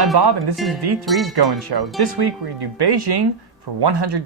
I'm Bob, and this is D3's Goin Show. This week we're going to do Beijing for $100.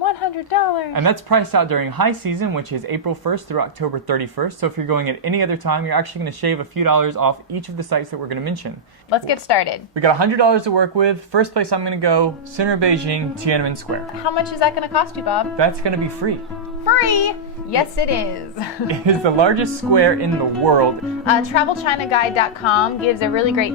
$100. And that's priced out during high season, which is April 1st through October 31st. So if you're going at any other time, you're actually going to shave a few dollars off each of the sites that we're going to mention. Let's get started. We got $100 to work with. First place I'm going to go, center of Beijing, Tiananmen Square. How much is that going to cost you, Bob? That's going to be free. Free! Yes, it is. It is the largest square in the world. TravelChinaGuide.com gives a really great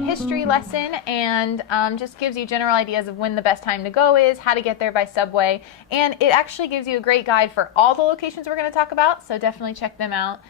history lesson and just gives you general ideas of when the best time to go is, how to get there by subway, and it actually gives you a great guide for all the locations we're going to talk about, so definitely check them out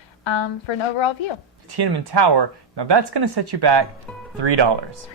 for an overall view. Tiananmen Tower, now that's going to set you back $3.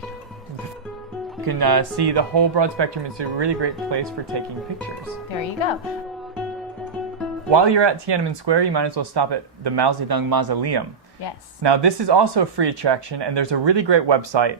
You can see the whole broad spectrum. It's a really great place for taking pictures. There you go. While you're at Tiananmen Square, you might as well stop at the Mao Zedong Mausoleum. Yes. Now, this is also a free attraction, and there's a really great website,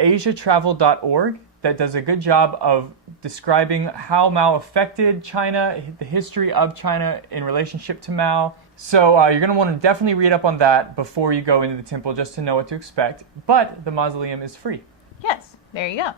asiatravel.org, that does a good job of describing how Mao affected China, the history of China in relationship to Mao. So you're going to want to definitely read up on that before you go into the temple just to know what to expect. But the mausoleum is free. Yes, there you go.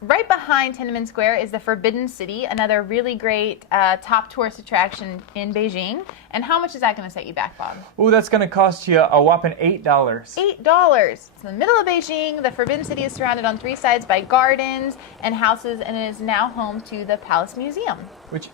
Right behind Tiananmen Square is the Forbidden City, another really great top tourist attraction in Beijing. And how much is that going to set you back, Bob? Ooh, that's going to cost you a whopping $8. $8. It's in the middle of Beijing. The Forbidden City is surrounded on three sides by gardens and houses, and it is now home to the Palace Museum. Which,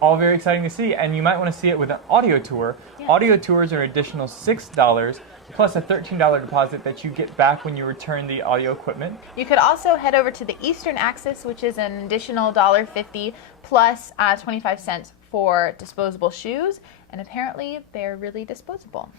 all very exciting to see, and you might want to see it with an audio tour. Yes. Audio tours are an additional $6. Plus a $13 deposit that you get back when you return the audio equipment. You could also head over to the Eastern Axis, which is an additional $1.50 plus 25 cents for disposable shoes, and apparently they're really disposable.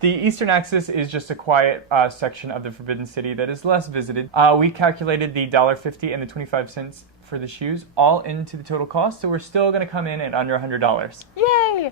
The Eastern Axis is just a quiet section of the Forbidden City that is less visited. We calculated the $1.50 and the 25 cents for the shoes all into the total cost, so we're still going to come in at under $100. Yay!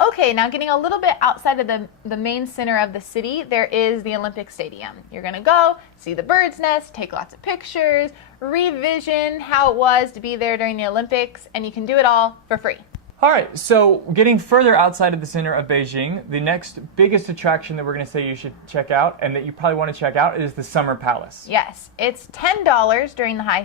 Okay, now getting a little bit outside of the main center of the city, there is the Olympic Stadium. You're going to go, see the bird's nest, take lots of pictures, revision how it was to be there during the Olympics, and you can do it all for free. All right, so getting further outside of the center of Beijing, the next biggest attraction that we're going to say you should check out and that you probably want to check out is the Summer Palace. Yes, it's $10 during the high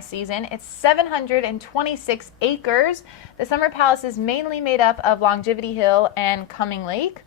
season. It's 726 acres. The Summer Palace is mainly made up of Longevity Hill and Cumming Lake.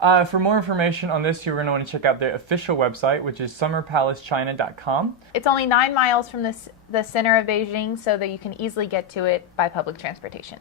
For more information on this, you're going to want to check out the official website, which is summerpalacechina.com. It's only 9 miles from the center of Beijing, so that you can easily get to it by public transportation.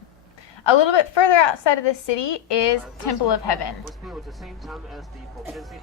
A little bit further outside of the city is Temple of Heaven. Was built at the same time as the Forbidden City.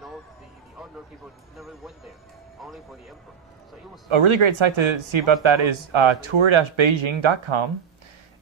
No, the ordinary people never went there, only for the emperor. So it was A really great site to see about that is tour-beijing.com,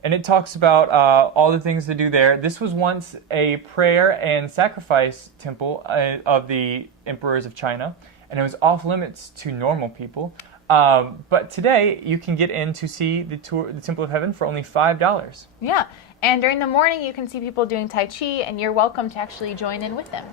and it talks about all the things to do there. This was once a prayer and sacrifice temple of the emperors of China, and it was off limits to normal people. But today, you can get in to see the Temple of Heaven for only $5. Yeah, and during the morning you can see people doing Tai Chi, and you're welcome to actually join in with them.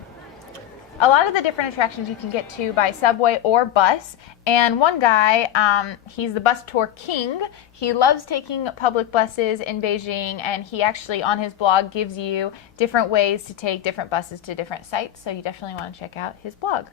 A lot of the different attractions you can get to by subway or bus, and one guy, he's the bus tour king. He loves taking public buses in Beijing, and he actually on his blog gives you different ways to take different buses to different sites, so you definitely want to check out his blog.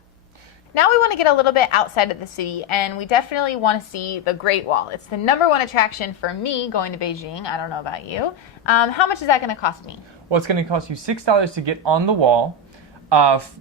Now we want to get a little bit outside of the city, and we definitely want to see the Great Wall. It's the #1 attraction for me going to Beijing. I don't know about you. How much is that going to cost me? Well, it's going to cost you $6 to get on the wall.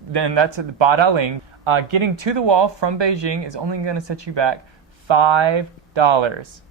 Then that's at the Badaling. Getting to the wall from Beijing is only going to set you back $5.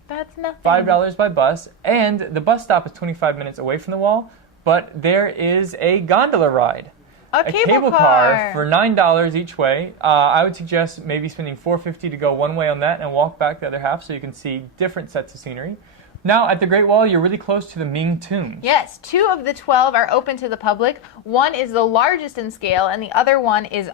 That's nothing. $5 by bus, and the bus stop is 25 minutes away from the wall, but there is a gondola ride. A cable car for $9 each way. I would suggest maybe spending $4.50 to go one way on that and walk back the other half so you can see different sets of scenery. Now, at the Great Wall, you're really close to the Ming tombs. Yes, 2 of the 12 are open to the public. One is the largest in scale, and the other one is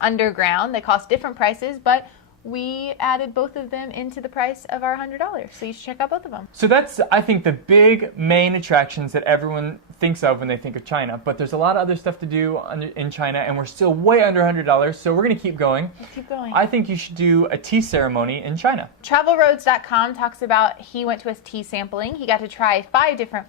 underground. They cost different prices, but we added both of them into the price of our $100. So you should check out both of them. So that's, I think, the big main attractions that everyone thinks of when they think of China. But there's a lot of other stuff to do in China, and we're still way under $100, so we're going to keep going. Let's keep going. I think you should do a tea ceremony in China. TravelRoads.com talks about he went to his tea sampling. He got to try 5 different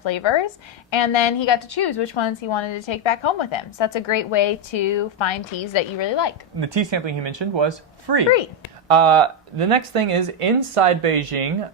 flavors, and then he got to choose which ones he wanted to take back home with him. So that's a great way to find teas that you really like. And the tea sampling he mentioned was free. The next thing is inside Beijing,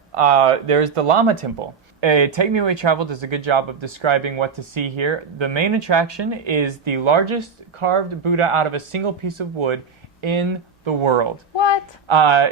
there's the Lama Temple. Take Me Away Travel does a good job of describing what to see here. The main attraction is the largest carved Buddha out of a single piece of wood in the world. What?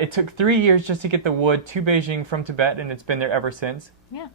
It took 3 years just to get the wood to Beijing from Tibet, and it's been there ever since. Yeah.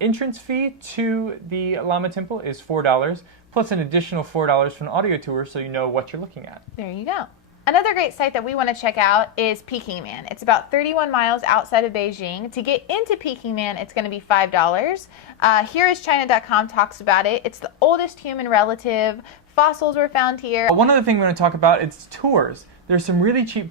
Entrance fee to the Lama Temple is $4, plus an additional $4 for an audio tour so you know what you're looking at. There you go. Another great site that we want to check out is Peking-man. It's about 31 miles outside of Beijing. To get into Peking-man, it's going to be $5. HereIsChina.com talks about it. It's the oldest human relative. Fossils were found here. One other thing we're going to talk about is tours. There's some really cheap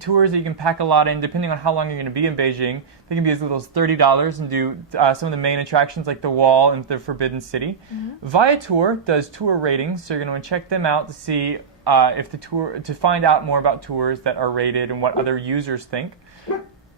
tours that you can pack a lot in depending on how long you're going to be in Beijing. They can be as little as $30 and do some of the main attractions like the Wall and the Forbidden City. Viator does tour ratings, so you're going to want to check them out to see to find out more about tours that are rated and what other users think.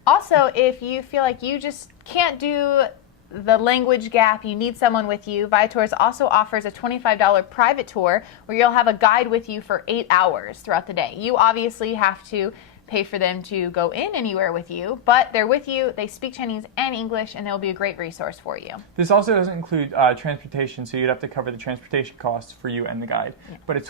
Also, if you feel like you just can't do the language gap, you need someone with you, Viator also offers a $25 private tour where you'll have a guide with you for 8 hours throughout the day. You obviously have to pay for them to go in anywhere with you, but they're with you, they speak Chinese and English, and they'll be a great resource for you. This also doesn't include transportation, so you'd have to cover the transportation costs for you and the guide, but it's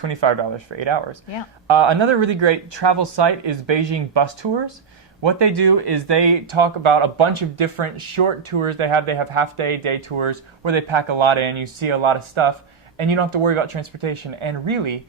$25 for 8 hours. Yeah. Another really great travel site is Beijing Bus Tours. What they do is they talk about a bunch of different short tours they have. They have half-day, day tours where they pack a lot in, you see a lot of stuff, and you don't have to worry about transportation. And really,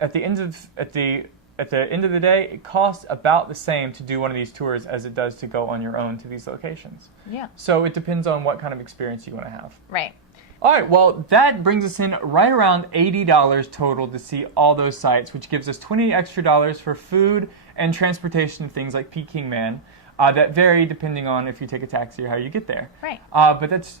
at the end of the day, it costs about the same to do one of these tours as it does to go on your own to these locations. Yeah. So it depends on what kind of experience you want to have. Right. All right, well, that brings us in right around $80 total to see all those sites, which gives us $20 extra for food and transportation of things like Peking-man that vary depending on if you take a taxi or how you get there. Right. But that's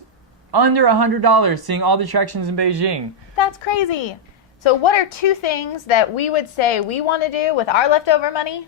under $100 seeing all the attractions in Beijing. That's crazy. So what are 2 things that we would say we want to do with our leftover money?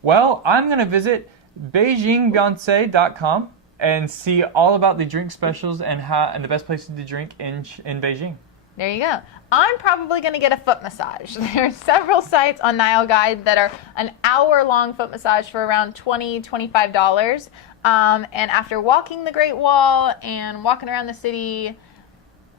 Well, I'm going to visit BeijingBeyonce.com and see all about the drink specials and the best places to drink in Beijing. There you go. I'm probably going to get a foot massage. There are several sites on Nile Guide that are an hour-long foot massage for around $20, $25. And after walking the Great Wall and walking around the city,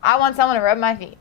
I want someone to rub my feet.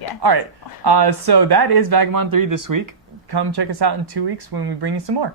Yeah. All right. So that is Vagabond 3 this week. Come check us out in 2 weeks when we bring you some more.